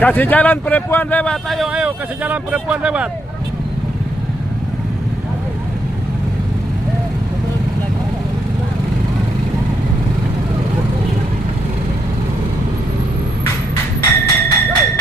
Kasih jalan perempuan lewat, ayo kasih jalan perempuan lewat.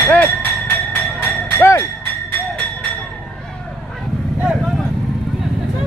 Hei,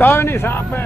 tahu ini siapa?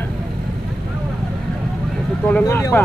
Tolong apa?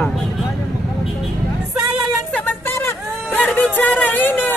Saya yang sementara berbicara ini.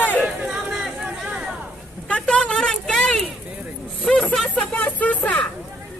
Katong orang kei, susah semua susah.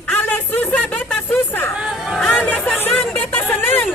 Ale susah beta susah. Ale senang beta senang.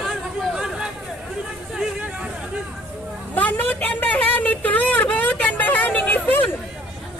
Manut en beheni telur, buut en beheni ngifun.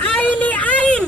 Aini ain.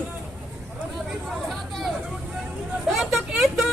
Untuk itu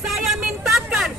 saya mintakan,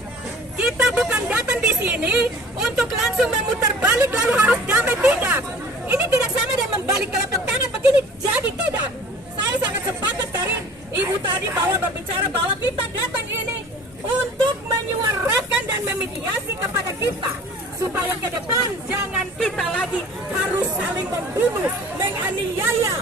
kita bukan datang di sini untuk langsung memutar balik lalu harus damai, tidak. Ini tidak sama dengan membalik telapak tangan begini, jadi tidak. Saya sangat sepakat dari ibu tadi bahwa berbicara bahwa kita datang ini untuk menyuarakan dan memediasi kepada kita supaya ke depan jangan kita lagi harus saling membunuh, menganiaya,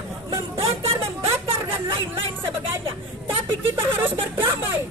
membakar dan lain-lain sebagainya. Tapi kita harus berdamai.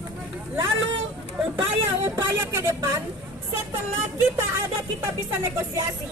Lalu upaya-upaya ke depan setelah kita ada, kita bisa negosiasi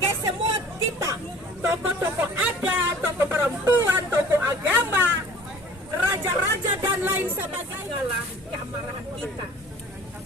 ke semua kita, tokoh-tokoh adat, tokoh perempuan, tokoh agama, raja-raja dan lain sebagainya lah kemarahan kita.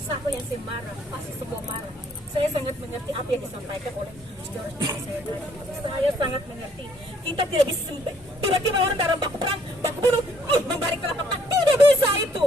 Siapa yang marah, pasti semua marah. Saya sangat mengerti apa yang disampaikan oleh saudara-saudara saya tadi. Saya sangat mengerti. Kita tidak bisa tiba-tiba orang dalam baku perang, baku bunuh, membalik telapak tangan. Tidak bisa itu.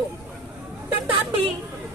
Tetapi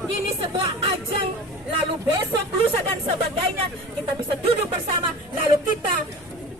ini sebuah ajang, lalu besok, lusa dan sebagainya kita bisa duduk bersama, lalu kita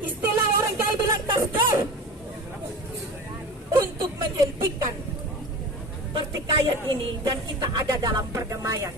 istilah orang kaya bilang tasdar untuk menghentikan pertikaian ini dan kita ada dalam perdamaian.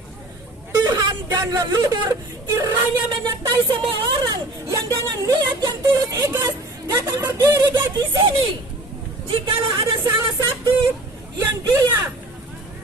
Tuhan dan leluhur kiranya menyertai semua orang yang dengan niat yang tulus ikhlas datang berdiri di sini. Jikalau ada salah satu yang dia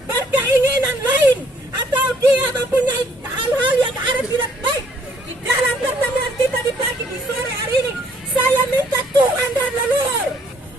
berkeinginan lain atau dia mempunyai hal-hal yang ada tidak baik di dalam pertemuan kita di pagi di sore hari ini, saya minta Tuhan dan leluhur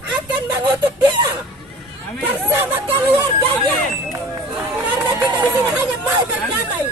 akan mengutuk dia bersama keluarganya, karena kita di sini hanya mau berdamai.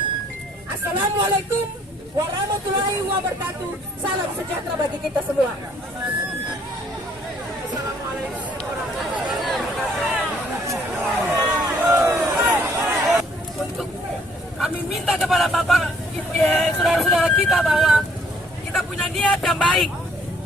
Assalamualaikum warahmatullahi wabarakatuh. Salam sejahtera bagi kita semua. Untuk kami minta kepada Bapak, saudara-saudara kita bahwa kita punya niat yang baik.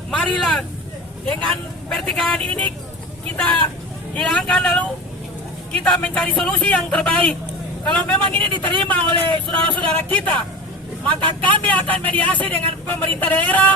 Marilah dengan pertikaian ini kita hilangkan, lalu kita mencari solusi yang terbaik. Kalau memang ini diterima oleh saudara-saudara kita, maka kami akan mediasi dengan pemerintah daerah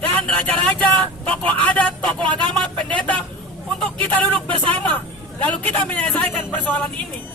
dan raja-raja, tokoh adat, tokoh agama, pendeta, untuk kita duduk bersama, lalu kita menyelesaikan persoalan ini.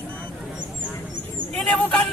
Ini bukan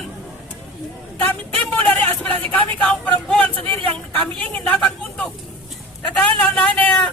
kami timbul dari aspirasi kami kaum perempuan sendiri yang kami ingin datang untuk. Tetapi lainnya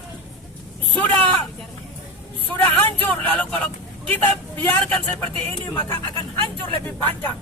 sudah hancur, lalu kalau kita biarkan seperti ini maka akan hancur lebih panjang.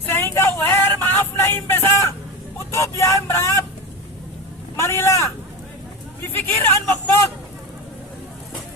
Sehingga maaf naim besa utub ya merap. Marilah pikiran bok-bok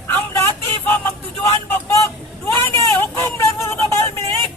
am dati fo tujuan bok-bok duange hukum dan bulu kabal milik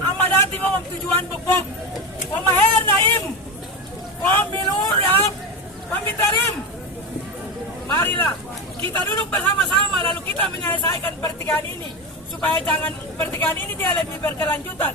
am dati fo tujuan bok-bok pemaher naim pemilur ya pemitarim. Marilah kita duduk bersama-sama lalu kita menyelesaikan pertikaian ini supaya jangan pertikaian ini dia lebih berkelanjutan.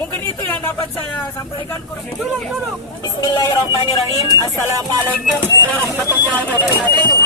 Mungkin itu yang dapat saya sampaikan. Bismillahirrahmanirrahim. Assalamualaikum warahmatullahi wabarakatuh.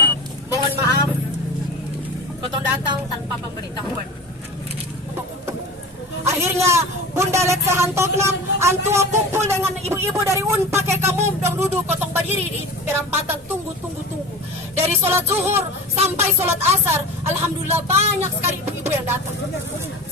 Mohon maaf, kotong datang tanpa pemberitahuan. Akhirnya Bunda Leksa Hantoknam antua kumpul dengan ibu-ibu dari UN pakai kamu dong duduk kotong berdiri di perampatan tunggu. Dan Dari sholat zuhur sampai sholat asar, alhamdulillah banyak sekali ibu-ibu yang datang.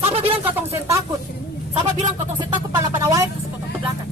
Siapa bilang kotong sen takut? Siapa bilang kotong sen takut panawai ke kotong ke belakang?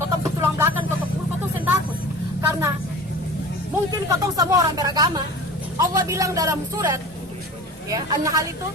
Kotong ke tulang belakang, kotong sen takut. Karena mungkin kotong semua orang beragama. Allah bilang dalam surat ya, An-Nahl itu,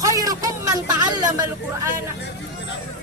khairukum man ta'allama al-Qur'an.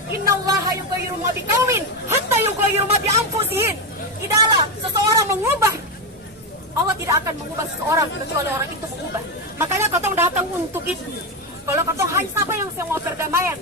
Innallaha yughayyiru ma biqaumin hatta yughayyiru ma bi anfusihim. Tidaklah seseorang mengubah, Allah tidak akan mengubah seseorang kecuali orang itu mengubah. Makanya kotong datang untuk itu. Kalau kotong hanya siapa yang mau perdamaian?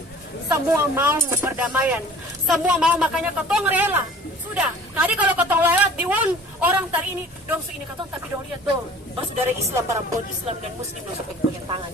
Semua mau perdamaian. Semua mau, makanya kotong rela. Sudah. Tadi kalau kotong lewat di orang tar ini, dong su ini kotong tapi dong lihat dong. Saudara Islam, perempuan Islam dan Muslim dong pegang tangan.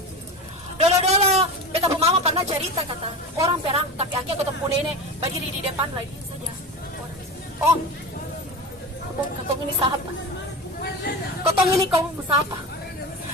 Dolo-dolo, beta mama pernah cerita kata orang perang, tapi akhirnya kotong punya ini berdiri di depan lagi saja. Om, kotong ini sahabat. Kotong ini kaum siapa?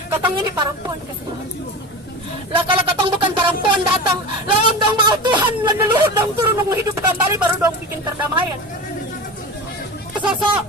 Kotong ini perempuan kasih. Lah kalau kotong bukan perempuan datang, lawan dong mau Tuhan leluhur dong turun dong hidup kembali baru dong bikin perdamaian. Sosok.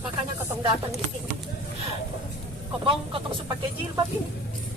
Makanya kotong datang di sini. Kotong pakai jilbab ini.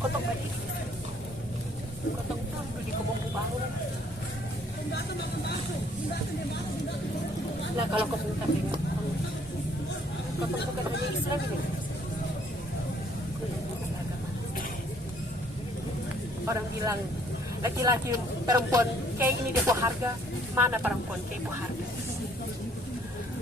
Kotong bagi. Kotong tampil di kebong baru. Lah kalau kotong tapi kotong bukan hanya Islam ini. Orang bilang laki-laki perempuan kayak ini dia harga, mana perempuan kayak harga?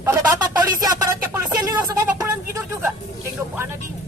Bapak-bapak polisi, aparat kepolisian ini semua mau pulang tidur juga. Tengok bu anak ini,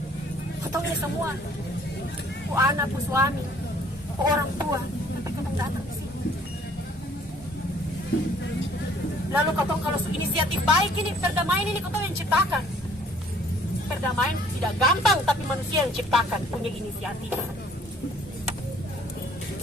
ketemu ini semua, bu anak, bu suami, bu orang tua, tapi ketemu datang di sini. Lalu ketemu kalau inisiatif baik ini, perdamaian ini ketemu yang ciptakan. Perdamaian tidak gampang, tapi manusia yang ciptakan, punya inisiatif.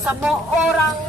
Semua orang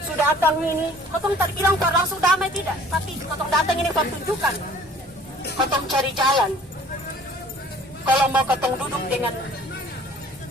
sudah datang ini, kotong tadi bilang langsung damai tidak, tapi kotong datang ini kau tunjukkan, kotong cari jalan. Kalau mau kotong duduk dengan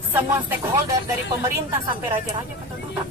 semua stakeholder dari pemerintah sampai raja-raja kotong duduk.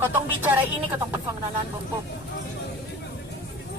Kotong bicara ini, kotong perfangdanan bom.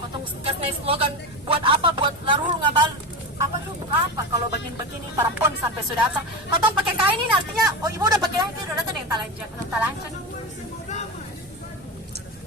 Kotong kasih slogan, buat apa, buat larul ngabal. Apa tuh, apa kalau begini perempuan sampai sudah datang kotong pakai kain ini artinya oh ibu udah pakai kain udah datang yang talancan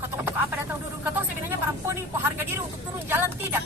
kotong untuk apa datang duduk kotong sebenarnya perempuan ini harga diri untuk turun jalan tidak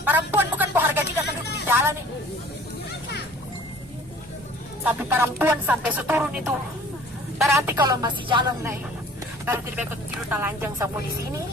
perempuan bukan harga diri datang duduk di jalan nih tapi perempuan sampai seturun itu berarti kalau masih jalan naik berarti lebih baik tidur talanjang sampai di sini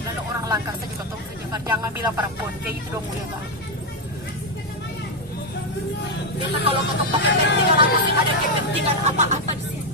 lalu orang langkah saja kotong jangan bilang perempuan kayak itu dong mulia banget. Karena kalau kotong kepentingan aku sih ada kepentingan apa-apa di sini.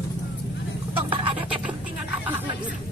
Kotong tak ada kepentingan apa-apa di sini.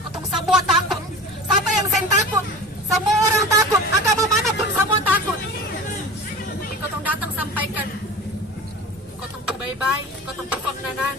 Kotong semua takut. Siapa yang sen takut? Semua orang takut. Agama manapun semua takut. Tapi kotong datang sampaikan. Kotong pu bye-bye. Kotong pu fangnanan.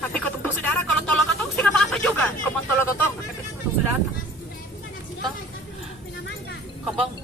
Tapi kotong pu saudara kalau tolong kotong sih apa-apa juga. Kotong tolong kotong. Tapi kotong sudah datang. Kembang.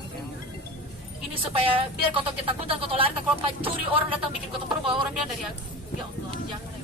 Ini supaya biar kotong ketakutan, kotong lari, kalau pencuri orang datang bikin kotong berubah orang dia dari aku. Ya Allah, jangan.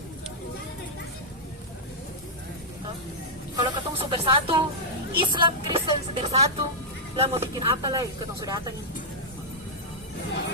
Kalau kotong bersatu, Islam Kristen bersatu, lah mau bikin apa lagi? Kotong sudah datang.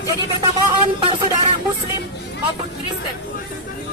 Jadi beta mohon para saudara Muslim maupun Kristen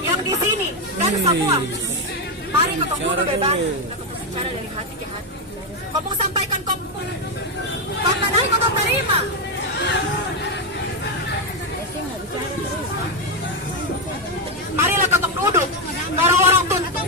yang di sini dan semua, mari kotong dulu bebas, kotong bicara dari hati ke hati. Kamu sampaikan kampung, karena kotong terima. Marilah kotong duduk. Kalau orang berada.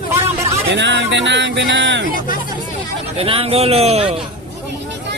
Tenang dulu.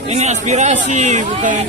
Ini aspirasi bukan.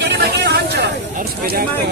Jadi bagaimana? Harus bedakan.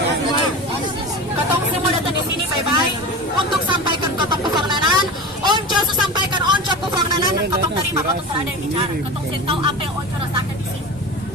Kotong semua datang di sini bye-bye untuk sampaikan kotong pufangnanan. Onco sampaikan onco pufangnanan. Kotong terima, kotong tak ada yang bicara. Kotong saya tahu apa yang onco rasakan di sini.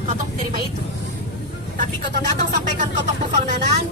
Kotong terima itu. Tapi kotong datang sampaikan kotong pufangnanan.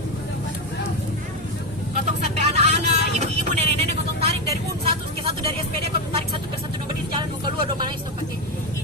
Kotong sampai anak-anak, ibu-ibu, nenek-nenek kotong tarik dari satu ke satu dari SPD, kotong tarik satu persatu dong berdiri jalan dong keluar dong mana itu pakai ini.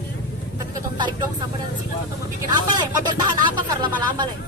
Tapi kotong tarik dong sama dari sini kotong mau bikin apa lah? Mau bertahan apa kar lama-lama lah?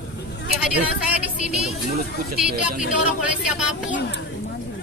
Kehadiran saya di sini tidak didorong oleh siapapun,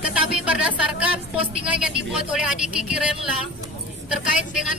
tetapi berdasarkan postingan yang dibuat oleh adik Kiki Renla terkait dengan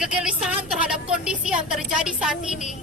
kegelisahan terhadap kondisi yang terjadi saat ini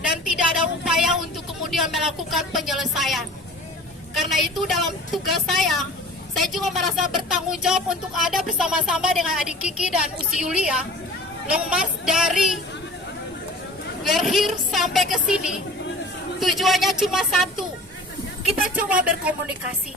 dan tidak ada upaya untuk kemudian melakukan penyelesaian. Karena itu dalam tugas saya juga merasa bertanggung jawab untuk ada bersama-sama dengan adik Kiki dan Usi Yulia long march dari Werhir sampai ke sini. Tujuannya cuma satu, kita coba berkomunikasi.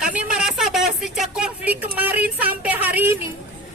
Kami merasa bahwa sejak konflik kemarin sampai hari ini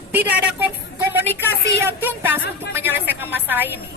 tidak ada komunikasi yang tuntas untuk menyelesaikan masalah ini.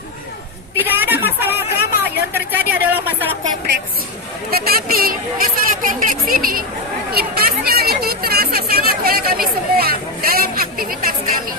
Tidak ada masalah agama, yang terjadi adalah masalah kompleks. Tetapi masalah kompleks ini, imbasnya itu terasa sangat oleh kami semua dalam aktivitas kami.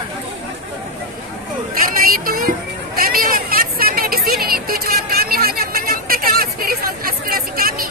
Karena itu, kami lempat sampai di sini. Tujuan kami hanya menyampaikan aspirasi kami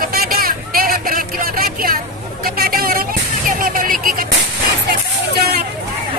kepada daerah perwakilan rakyat, kepada orang-orang yang memiliki kapasitas dan tanggung jawab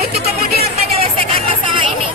untuk kemudian menyelesaikan masalah ini.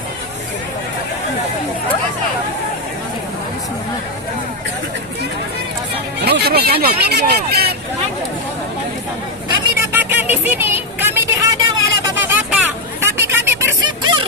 Kami dapatkan di sini, kami dihadang oleh bapak-bapak, tapi kami bersyukur.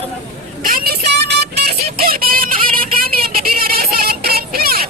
Kami sangat bersyukur bahwa menghadang kami yang berdiri adalah seorang perempuan.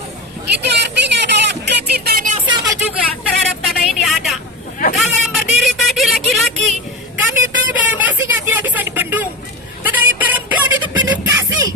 Itu artinya bahwa kecintaan yang sama juga terhadap tanah ini ada. Kalau yang berdiri tadi laki-laki, kami tahu bahwa emosinya tidak bisa dibendung. Tetapi perempuan itu penuh kasih.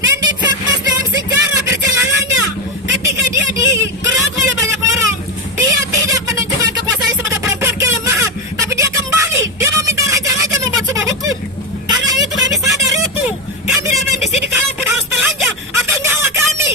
Nendit Satmas dalam sejarah perjalanannya, ketika dia digerak oleh banyak orang, dia tidak menunjukkan kekuasaan sebagai perempuan kelemahan, tapi dia kembali, dia meminta raja-raja membuat sebuah hukum. Karena itu kami sadar itu. Kami datang di sini kalaupun harus telanjang atau nyawa kami.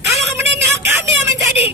Kalau kemudian nyawa kami yang menjadi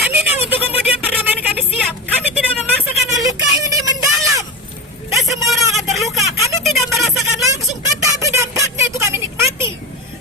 jaminan untuk kemudian perdamaian, kami siap. Kami tidak memaksa karena luka ini mendalam dan semua orang akan terluka. Kami tidak merasakan langsung, tetapi dampaknya itu kami nikmati.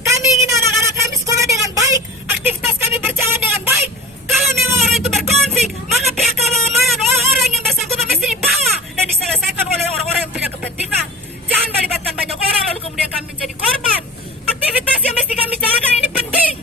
Kami ingin anak-anak kami sekolah dengan baik, aktivitas kami berjalan dengan baik. Kalau memang orang itu berkonflik, maka pihak keamanan orang-orang yang bersangkutan mesti dibawa dan diselesaikan oleh orang-orang yang punya kepentingan. Jangan melibatkan banyak orang lalu kemudian kami menjadi korban. Aktivitas yang mesti kami jalankan ini penting.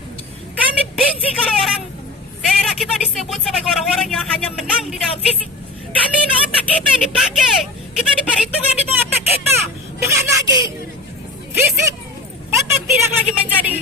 Kami benci kalau orang daerah kita disebut sebagai orang-orang yang hanya menang di dalam fisik. Kami ini otak kita yang dipakai. Kita diperhitungkan itu otak kita, bukan lagi fisik. Otak tidak lagi menjadi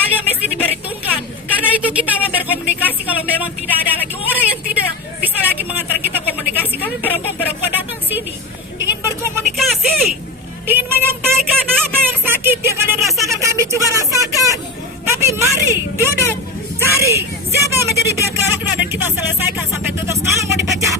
hal yang mesti diperhitungkan. Karena itu kita mau berkomunikasi. Kalau memang tidak ada lagi orang yang tidak bisa lagi mengantar kita komunikasi, kami perempuan-perempuan datang sini ingin berkomunikasi, ingin menyampaikan apa yang sakit yang kalian rasakan, kami juga rasakan. Tapi mari duduk, cari siapa yang menjadi pihak keamanan dan kita selesaikan sampai tuntas. Kalau mau dipenjara,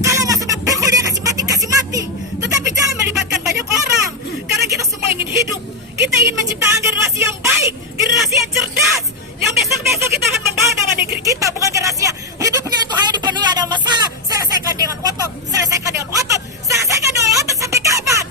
kalau mau sampai pukul dia kasih mati. Tetapi jangan melibatkan banyak orang, karena kita semua ingin hidup. Kita ingin menciptakan generasi yang baik, generasi yang cerdas, yang besok-besok kita akan membawa nama negeri kita, bukan generasi yang hidupnya itu hanya dipenuhi ada masalah. Selesaikan dengan otot, selesaikan dengan otot, selesaikan dengan otot sampai kapan?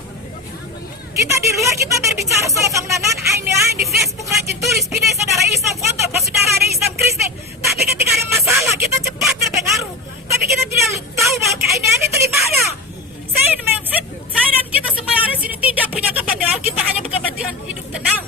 Kita di luar kita berbicara soal kemenanan, ain di Facebook rajin tulis pindah saudara Islam foto, saudara ada Islam Kristen. Tapi ketika ada masalah kita cepat terpengaruh. Tapi kita tidak tahu bahwa keanehan itu di mana. Saya dan kita semua yang ada di sini tidak punya kepentingan, kita hanya berkepentingan hidup tenang.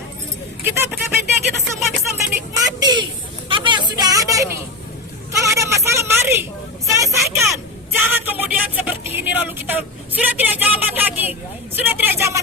Kita berkepentingan kita semua bisa menikmati apa yang sudah ada ini. Kalau ada masalah mari selesaikan. Jangan kemudian seperti ini lalu kita sudah tidak zaman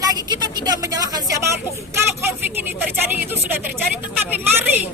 lagi kita tidak menyalahkan siapapun. Kalau konflik ini terjadi itu sudah terjadi, tetapi mari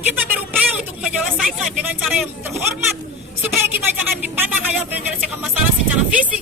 kita berupaya untuk menyelesaikan dengan cara yang terhormat supaya kita jangan dipandang hanya menyelesaikan masalah secara fisik.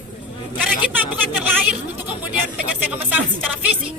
Karena kita bukan terlahir untuk kemudian menyelesaikan masalah secara fisik.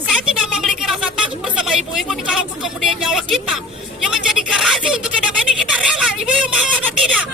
Saya tidak memiliki rasa takut bersama ibu-ibu ini, kalaupun kemudian nyawa kita yang menjadi garansi untuk kedamaian ini kita rela. Ibu-ibu mau atau tidak?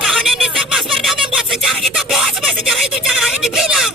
Kalau Nendi Satmas Perdamaian membuat sejarah, kita buat supaya sejarah itu jangan hanya dibilang.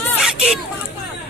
Sakit.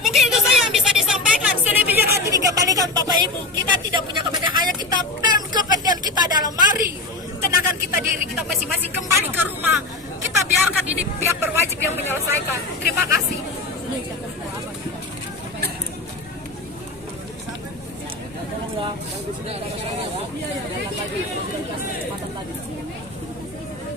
Mungkin itu saya yang bisa disampaikan. Selebihnya nanti dikembalikan Bapak Ibu. Kita tidak punya kepentingan, hanya kita dan kepentingan kita adalah mari tenangkan kita diri kita masing-masing kembali ke rumah. Kita biarkan ini pihak berwajib yang menyelesaikan. Terima kasih.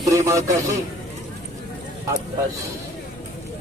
Terima kasih atas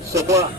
semua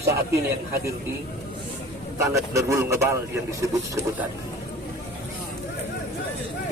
saat ini yang hadir di Tanah Lerul Ngebal yang disebut-sebut tadi.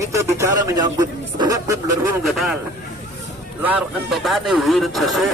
Kita bicara menyangkut hukum Lerul Ngebal. Lar entotane wirid sesu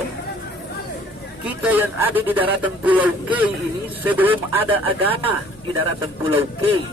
kita yang ada di daratan Pulau K ini, sebelum ada agama di daratan Pulau K,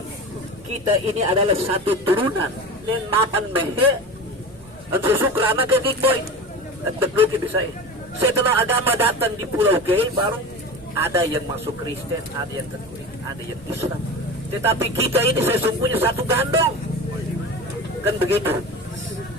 kita ini adalah satu turunan nen mapan mehe ang susukrana ke Gigboy at tatlo bisa. Setelah agama datang di Pulau K, baru ada yang masuk Kristen, ada yang Katolik, ada yang Islam. Tetapi kita ini sesungguhnya satu gandong, kan begitu.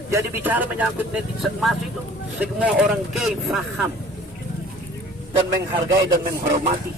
Jadi bicara menyangkut netizen emas itu, semua orang K faham dan menghargai dan menghormati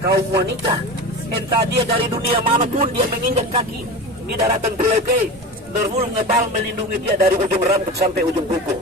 kaum wanita. Entah dia dari dunia manapun dia menginjak kaki di daratan Pulau K, berwul ngebal melindungi dia dari ujung rambut sampai ujung kuku.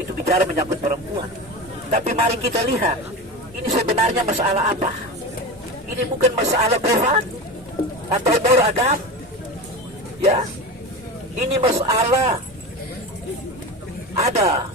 Itu bicara menyangkut perempuan. Tapi mari kita lihat, ini sebenarnya masalah apa? Ini bukan masalah privat atau beragam, ya. Ini masalah ada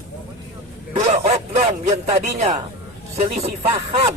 dua oknum yang tadinya selisih faham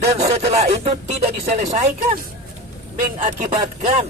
dan setelah itu tidak diselesaikan, mengakibatkan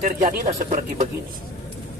terjadilah seperti begini.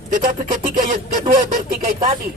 Tetapi ketika yang kedua bertikai tadi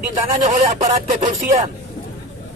ditangani oleh aparat kepolisian,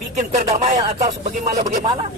bikin perdamaian atau bagaimana,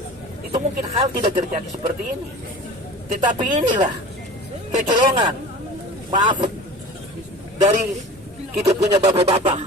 itu mungkin hal tidak terjadi seperti ini. Tetapi inilah kecolongan, maaf, dari kita punya bapak-bapak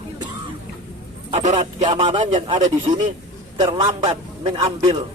aparat keamanan yang ada di sini terlambat mengambil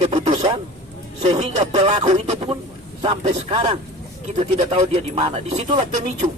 keputusan, sehingga pelaku itu pun sampai sekarang kita tidak tahu dia di mana. Disitulah pemicu.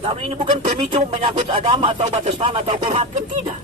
Lalu ini bukan pemicu menyangkut agama atau batas tanah atau kehormatan, tidak.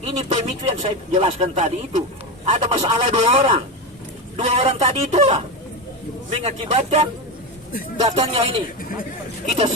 Ini pemicu yang saya jelaskan tadi itu. Ada masalah dua orang tadi itulah mengakibatkan datangnya ini. Kita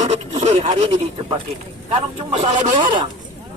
duduk sore hari ini di tempat ini. Karena cuma masalah dua orang.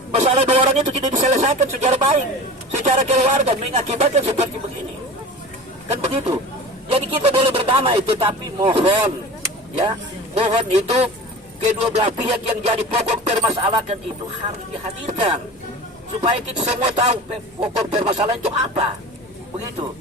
Masalah dua orang itu tidak diselesaikan secara baik, secara keluarga, mengakibatkan seperti begini. Kan begitu. Jadi kita boleh berdamai, tetapi mohon, ya, mohon itu kedua belah pihak yang jadi pokok permasalahan itu harus dihadirkan supaya kita semua tahu pokok permasalahan itu apa. Begitu.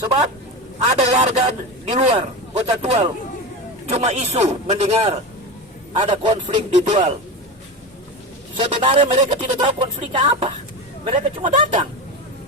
Sebab ada warga di luar Kota Tual cuma isu mendengar ada konflik di Tual. Sebenarnya mereka tidak tahu konfliknya apa. Mereka cuma datang.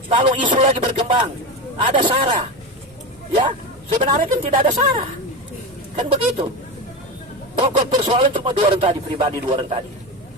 Lalu isu lagi berkembang. Ada SARA. Ya, sebenarnya kan tidak ada SARA. Kan begitu. Pokok persoalan cuma dua orang tadi, pribadi dua orang tadi.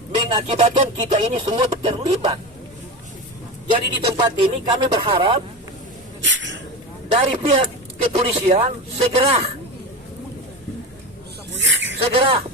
Mengakibatkan kita ini semua terlibat. Jadi di tempat ini kami berharap dari pihak kepolisian segera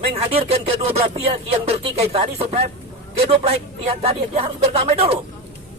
menghadirkan kedua belah pihak yang bertikai tadi, supaya kedua belah pihak tadi dia harus berdamai dulu.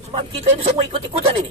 Sebab kita ini semua ikut-ikutan ini.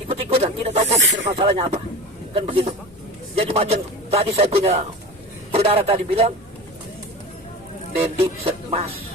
Ikut-ikutan, tidak tahu fokus masalahnya apa. Kan begitu. Jadi macam tadi saya punya saudara tadi bilang, Nendit Sekmas.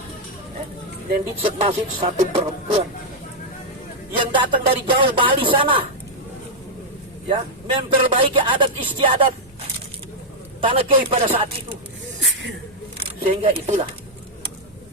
Nendit Sekmas itu satu perempuan yang datang dari jauh Bali sana, ya, memperbaiki adat istiadat tanah Kei pada saat itu. Sehingga itulah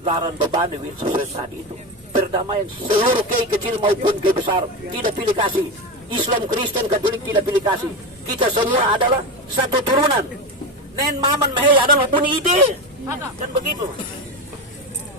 laran beban sesuai tadi itu. Perdamaian seluruh Kei kecil maupun Kei besar, tidak pilih kasih. Islam, Kristen, Katolik tidak pilih kasih. Kita semua adalah satu turunan. Nen maman mehey adalah punya ide. Kan begitu.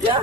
Ya,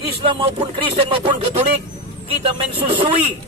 Islam maupun Kristen maupun Katolik, kita mensusui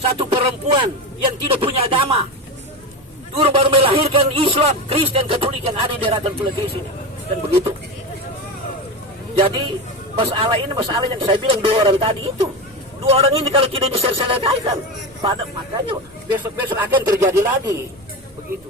satu perempuan yang tidak punya agama. Turun baru melahirkan Islam, Kristen, Katolik yang ada di daratan Pulau K sini. Kan begitu. Jadi masalah ini masalah yang saya bilang dua orang tadi itu. Dua orang ini kalau tidak diselesaikan, makanya besok-besok akan terjadi lagi. Begitu.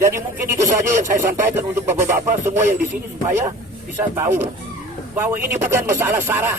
Jadi mungkin itu saja yang saya sampaikan untuk bapak-bapak semua yang di sini, supaya bisa tahu bahwa ini bukan masalah SARA,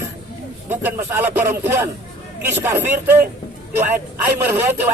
bukan masalah perempuan. Kis kafir teh, ai merhuat teh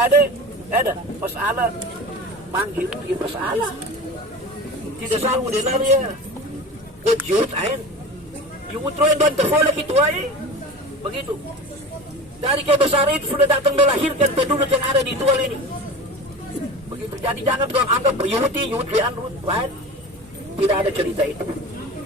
ada masalah manggil di masalah. Tidak selalu denarnya. Kujut ain. Yung utroin doon tefolak itu ay. Begitu. Dari kebesaran itu sudah datang melahirkan penduduk yang ada di Tual ini. Begitu. Jadi jangan doang anggap Yudi Anrun, tidak ada cerita itu.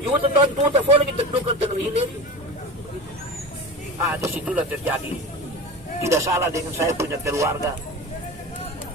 Yudi doon puta folak itu terhilir. Disitulah terjadi. Tidak salah dengan saya punya keluarga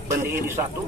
berdiri satu,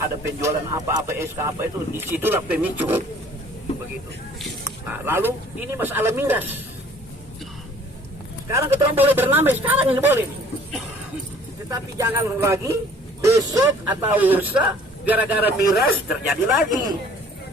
ada penjualan apa-apa SK apa itu, disitulah pemicu. Begitu. Nah, lalu ini masalah miras. Sekarang kita boleh bernamai, sekarang ini boleh. Tetapi jangan lagi besok atau lusa gara-gara miras terjadi lagi.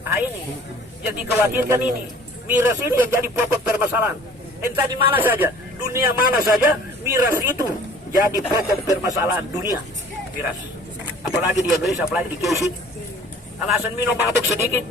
Nah ini yang dikhawatirkan ini. Miras ini yang jadi pokok permasalahan. Entah di mana saja, dunia mana saja, miras itu jadi pokok permasalahan dunia. Miras. Apalagi di Indonesia, apalagi di KUC. Alasan minum mabuk sedikit,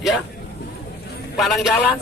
ya, palang jalan,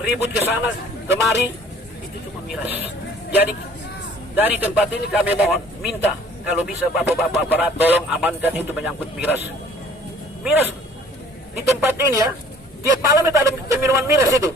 ribut ke sana kemari, itu cuma miras. Jadi dari tempat ini kami mohon minta kalau bisa bapak-bapak aparat tolong amankan itu menyangkut miras. Miras di tempat ini ya, tiap malam itu ada minuman miras itu.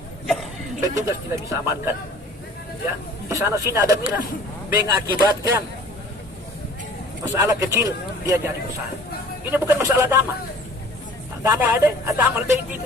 Petugas tidak bisa amankan. Ya, di sana sini ada miras mengakibatkan masalah kecil dia jadi besar. Ini bukan masalah agama. Agama lebih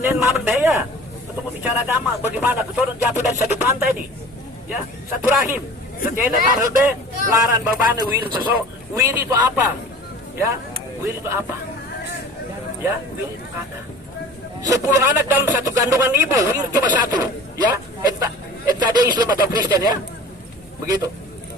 nen mamen ya. Kita mau bicara agama, bagaimana kita jatuh dari satu pantai ini. Ya, satu rahim. Setiap marhebe laran babane wir seso. Wir itu apa? Ya, wir itu apa? Ya, wir itu kakak. 10 anak dalam satu kandungan ibu, wir cuma satu. Ya, entah dia Islam atau Kristen ya. Begitu.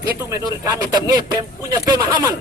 Itu menurut kami tengah punya pemahaman.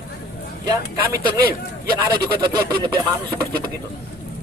Ya, kami tengah yang ada di Kota Tua punya pemahaman seperti begitu.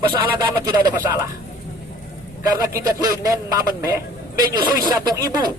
Masalah agama tidak ada masalah. Karena kita nen mamen menyusui satu ibu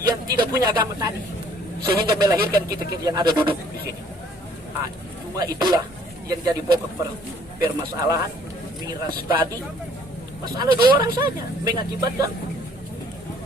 yang tidak punya agama tadi, sehingga melahirkan kita yang ada duduk di sini. Nah, cuma itulah yang jadi pokok permasalahan miras tadi. Masalah 2 orang saja mengakibatkan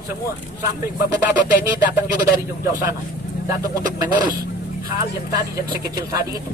semua, sampai bapak-bapak TNI datang juga dari jauh-jauh sana, datang untuk mengurus hal yang tadi, yang sekecil tadi itu.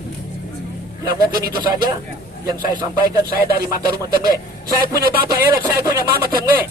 Ya mungkin itu saja yang saya sampaikan. Saya dari mata rumah Tengge. Saya punya bapak erat, saya punya mama Tengge.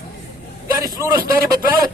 Garis lurus dari Betlaut.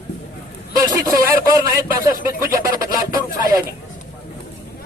Bersit sewair korna naik basas betku Jabar Betlaut turun saya ini.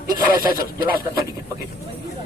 Itu saya jelaskan sedikit begitu.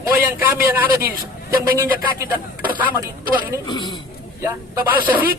Moyang kami yang ada di yang menginjak kaki dan bersama di tual ini, ya Tebal Sefik.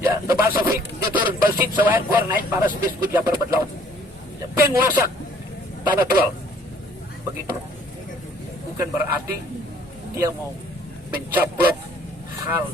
Ya, Tebal Sefik dia turun bersit sewair korna naik basas betku Jabar Betlaut. Ya, penguasa tanah tual. Begitu. Bukan berarti dia mau mencaplok hal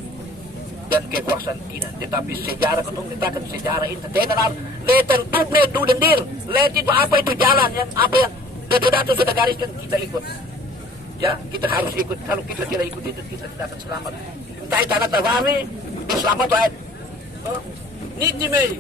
dan kekuasaan tidak, tetapi sejarah ketemu letakkan sejarah ini tenar letan tuble dudendir let itu apa itu jalan yang apa yang datu-datu sudah gariskan kita ikut. Ya, kita harus ikut. Kalau kita tidak ikut itu kita tidak akan selamat. Entah tanah tawami selamat ayat. Oh, niti mei.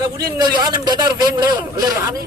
Kemudian ngelihat dadar veng lelani.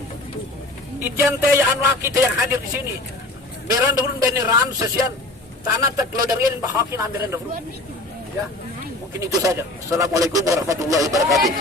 Itian teh anwar kita yang hadir di sini. Beran dahulu beneran sesian tanah tak lodarin bahakin ambiran dahulu. Ya, mungkin itu saja. Assalamualaikum warahmatullahi wabarakatuh.